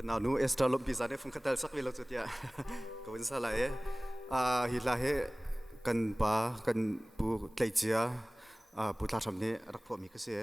กันนานูเอสตราลมพิซาเนี่ยฟงคัตเตลสักเวลาจุดยาก็เป็นสลายฮิลาเฮกันป้ากันปูไตเจียปูทาทำเนี่ยรักพ่อมีก็เสีย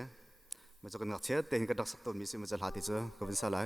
มันจะกันงักเชียแต่เห็นกันรักสักต้นมีสิมันจะหาติดเจอก็เป็นสลาย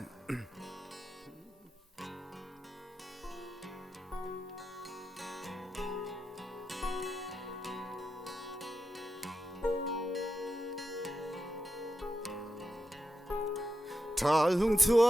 ถ้าลุงชัว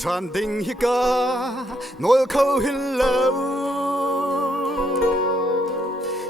ทานดิ่งฮิกานอยเขาหินเลว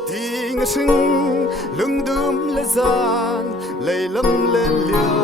ที่งซึ่งลุงดื่มและจานเลยลำเล่นเลี้ยว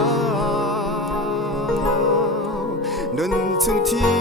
นั่นจึงที่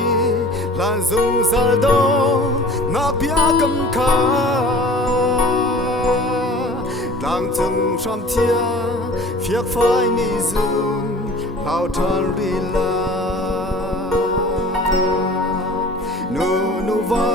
ลานทรงสารดนับยากำคาดังจึงชมเทียเฟียกไฟนิจุนhow to relax nu va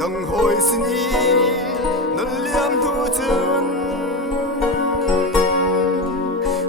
dang hoi sin i nan liam thu chun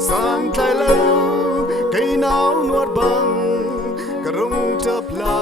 sang tai lo cây náo nuốt bằng karung chap la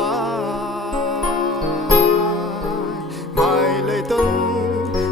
mai lei tân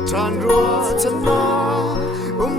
chan rua chan na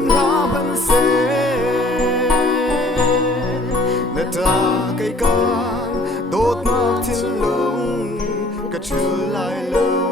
na ban se ta cây con đốt nóc thiên lung cả chưa lại lâu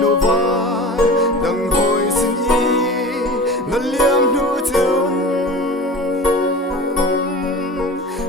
nu vai đằng hồi xin y nó liêm nu chun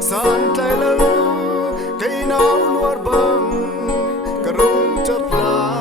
san tay lâu cây náo nuốt bằng cả rung chập la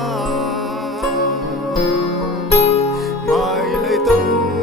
mai lấy tân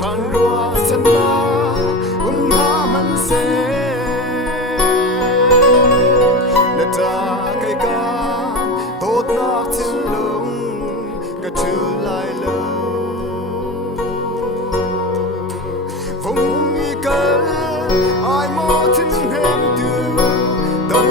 than rua chân la na man se na ta cây ca tốt nóc thiên lung cả trừ lại lâu vùng y cơn ai mò thiên hẹn đường đâm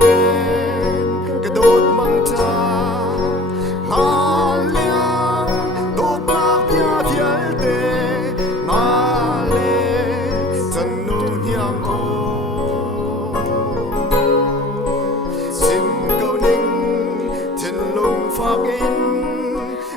tên cái đốt măng ta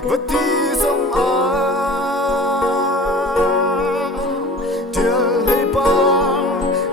vật đi sông á thiên lấy ba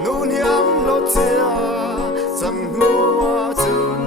nôn hiếm lót chia rằng hoa chun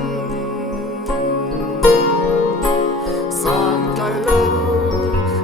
san tai lâu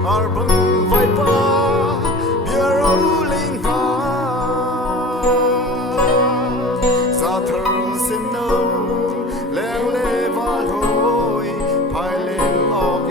ar băng vai ba bia rau linh ha sa thơ xin nâu leo lê va thôi phai lên ngọc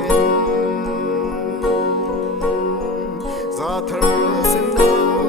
thơ xin đâu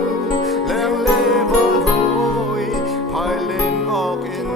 leo lê vào hồi phai lên ngọc in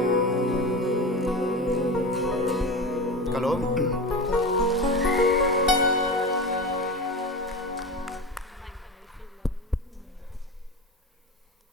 cả lối